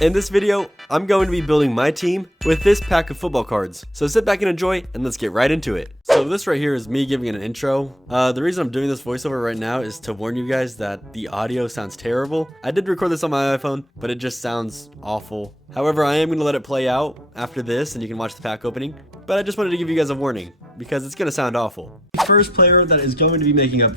In this video, I'm going to be building my team with this pack of football cards. So sit back and enjoy, and let's get right into it. So this right here is me giving an intro. The reason I'm doing this voiceover right now is to warn you guys that the audio sounds terrible. I did record this on my iPhone, but it just sounds awful. However, I am going to let it play out after this, and you can watch the pack opening. But I just wanted to give you guys a warning, because it's going to sound awful. The first player that is going to be making up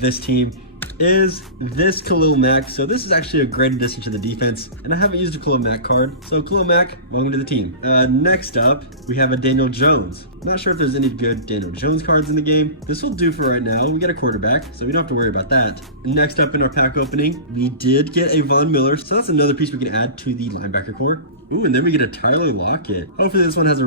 this team is this Khalil Mack. So this is actually a great addition to the defense, and I haven't used a Khalil Mack card. So Khalil Mack, welcome to the team. Next up, we have a Daniel Jones. Not sure if there's any good Daniel Jones cards in the game. This will do for right now. We get a quarterback, so we don't have to worry about that. Next up in our pack opening, we did get a Von Miller, so that's another piece we can add to the linebacker core. Ooh, and then we get a Tyler Lockett. Hopefully this one has a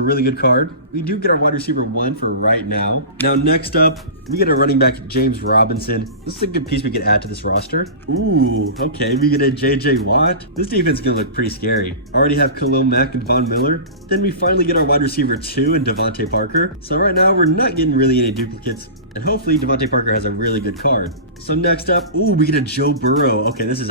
really good card. We do get our wide receiver 1 for right now. Now next up, we get a running back, James Robinson. This is a good piece we could add to this roster. Ooh, okay, we get a JJ Watt. This defense is gonna look pretty scary. Already have Khalil Mack and Von Miller. Then we finally get our wide receiver 2 and Devontae Parker. So right now we're not getting really any duplicates. And hopefully Devontae Parker has a really good card. So next up, ooh, we get a Joe Burrow. Okay, this is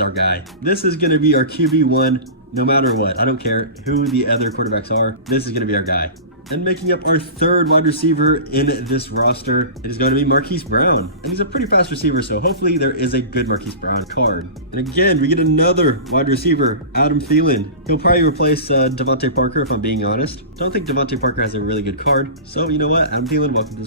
our guy. This is gonna be our QB1. No matter what, I don't care who the other quarterbacks are, this is going to be our guy. And making up our third wide receiver in this roster, it is going to be Marquise Brown. And he's a pretty fast receiver, so hopefully there is a good Marquise Brown card. And again, we get another wide receiver, Adam Thielen. He'll probably replace Devontae Parker, if I'm being honest. Don't think Devontae Parker has a really good card. So you know what, Adam Thielen, welcome to the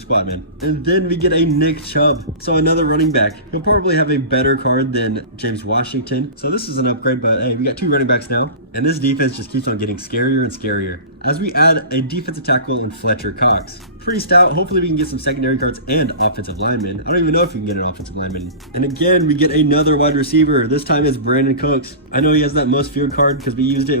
squad, man. And then we get a Nick Chubb. So another running back. He'll probably have a better card than James Washington. So this is an upgrade, but hey, we got 2 running backs now. And this defense just keeps on getting scarier and scarier as we add a defensive tackle in Fletcher Cox. Pretty stout. Hopefully we can get some secondary cards and offensive linemen. I don't even know if we can get an offensive lineman. And again, we get another wide receiver. This time it's Brandon Cooks. I know he has that most feared card because we used it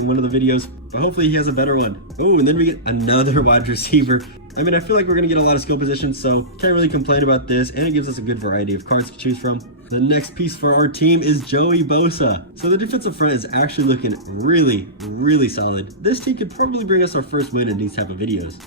in one of the videos, but hopefully he has a better one. Oh, and then we get another wide receiver. I mean, I feel like we're going to get a lot of skill positions, so can't really complain about this, and it gives us a good variety of cards to choose from. The next piece for our team is Joey Bosa. So the defensive front is actually looking really solid. This team could probably bring us our first win in these type of videos.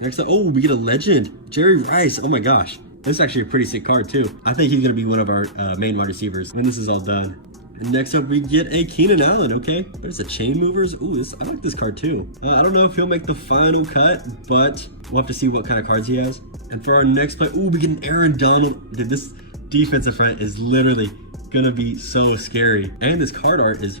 Next up, oh, we get a legend, Jerry Rice. Oh my gosh, this is actually a pretty sick card too. I think he's going to be one of our main wide receivers when this is all done. And next up, we get a Keenan Allen, okay? There's a Chain Movers. Ooh, I like this card too. I don't know if he'll make the final cut, but we'll have to see what kind of cards he has. And for our next play, ooh, we get an Aaron Donald. Dude, this defensive front is literally gonna be so scary. And this card art is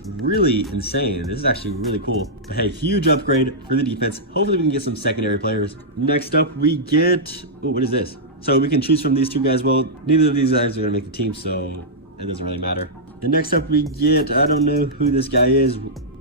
really insane. This is actually really cool. But hey, huge upgrade for the defense. Hopefully we can get some secondary players. Next up, we get, oh, what is this? So we can choose from these 2 guys. Well, neither of these guys are gonna make the team, so it doesn't really matter. And next up we get, I don't know who this guy is.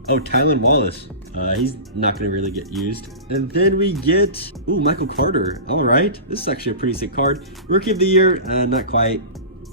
Oh, Tylan Wallace. He's not going to really get used. And then we get, ooh, Michael Carter. All right. This is actually a pretty sick card. Rookie of the year, not quite.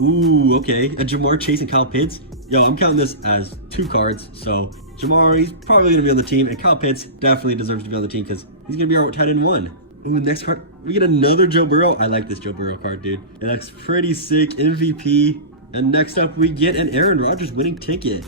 Ooh, okay. A Jamar Chase and Kyle Pitts. Yo, I'm counting this as 2 cards. So Jamar, he's probably going to be on the team. And Kyle Pitts definitely deserves to be on the team because he's going to be our tight end 1. Ooh, next card, we get another Joe Burrow. I like this Joe Burrow card, dude. It looks pretty sick. MVP. And next up, we get an Aaron Rodgers winning ticket.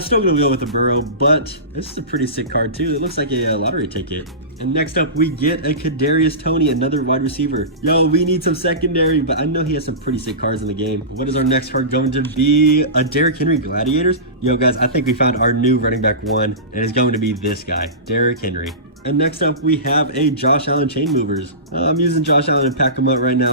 Still gonna go with the Burrow, but this is a pretty sick card too. It looks like a lottery ticket. And next up, we get a Kadarius Toney, another wide receiver. Yo, we need some secondary, but I know he has some pretty sick cards in the game. What is our next card going to be? A Derrick Henry Gladiators? Yo, guys, I think we found our new running back 1, and it's going to be this guy, Derrick Henry. And next up, we have a Josh Allen Chain Movers. I'm using Josh Allen and pack him up right now,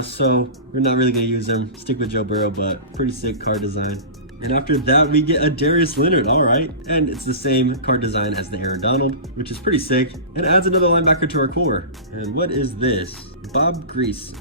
so we're not really going to use him. Stick with Joe Burrow, but pretty sick card design. And after that, we get a Darius Leonard, all right. And it's the same card design as the Aaron Donald, which is pretty sick, and adds another linebacker to our core. And what is this? Bob Grease.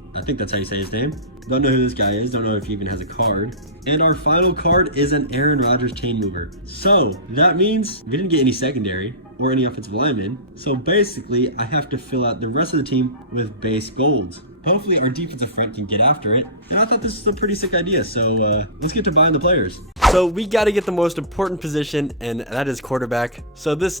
I think that's how you say his name. Don't know who this guy is. Don't know if he even has a card. And our final card is an Aaron Rodgers Chain Mover. So that means we didn't get any secondary or any offensive linemen. So basically, I have to fill out the rest of the team with base golds. Hopefully our defensive front can get after it. And I thought this was a pretty sick idea. So let's get to buying the players. So we got to get the most important position, and that is quarterback. So this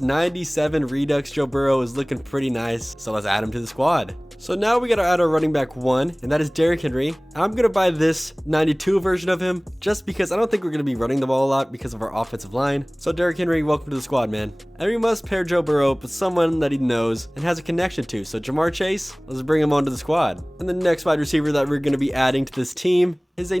97 Redux Joe Burrow is looking pretty nice. So let's add him to the squad. So now we got to add our running back 1, and that is Derrick Henry. I'm going to buy this 92 version of him just because I don't think we're going to be running the ball a lot because of our offensive line. So Derrick Henry, welcome to the squad, man. And we must pair Joe Burrow with someone that he knows and has a connection to. So Jamar Chase, let's bring him onto the squad. And the next wide receiver that we're going to be adding to this team is a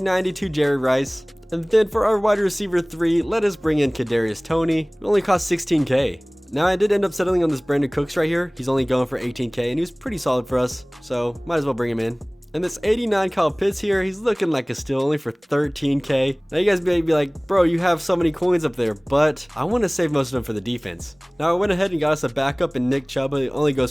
92 Jerry Rice. And then for our wide receiver 3, let us bring in Kadarius Toney. It only costs 16K. Now, I did end up settling on this Brandon Cooks right here. He's only going for 18K, and he was pretty solid for us, so might as well bring him in. And this 89 Kyle Pitts here, he's looking like a steal only for 13K. Now you guys may be like, bro, you have so many coins up there, but I want to save most of them for the defense. Now I went ahead and got us a backup in Nick Chubb, but it only goes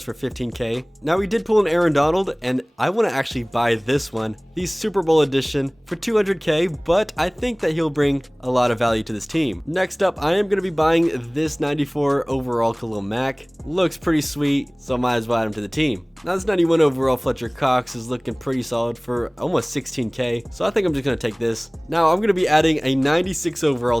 for 15K. Now we did pull an Aaron Donald, and I want to actually buy this one, the Super Bowl edition, for 200K, but I think that he'll bring a lot of value to this team. Next up, I am going to be buying this 94 overall Khalil Mack. Looks pretty sweet, so might as well add him to the team. Now this 91 overall Fletcher Cox is looking pretty solid for almost 16K, so I think I'm just going to take this. Now I'm going to be adding a 96 overall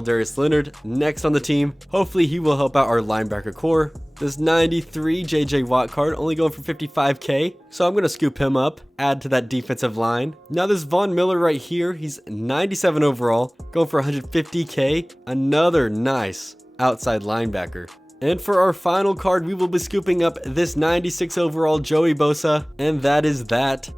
Darius Leonard next on the team. Hopefully he will help out our linebacker core. This 93 JJ Watt card only going for 55K, so I'm going to scoop him up, add to that defensive line. Now this Von Miller right here, he's 97 overall, going for 150K, another nice outside linebacker. And for our final card, we will be scooping up this 96 overall Joey Bosa, and that is that.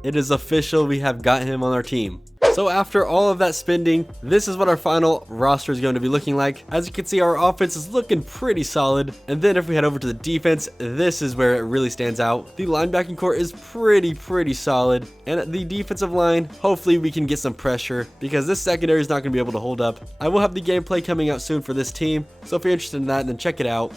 It is official, we have got him on our team. So after all of that spending, this is what our final roster is going to be looking like. As you can see, our offense is looking pretty solid. And then if we head over to the defense, this is where it really stands out. The linebacking core is pretty solid. And the defensive line, hopefully we can get some pressure because this secondary is not going to be able to hold up. I will have the gameplay coming out soon for this team. So if you're interested in that, then check it out.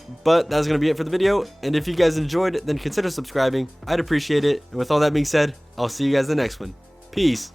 But that's going to be it for the video. And if you guys enjoyed it, then consider subscribing. I'd appreciate it. And with all that being said, I'll see you guys in the next one. Peace.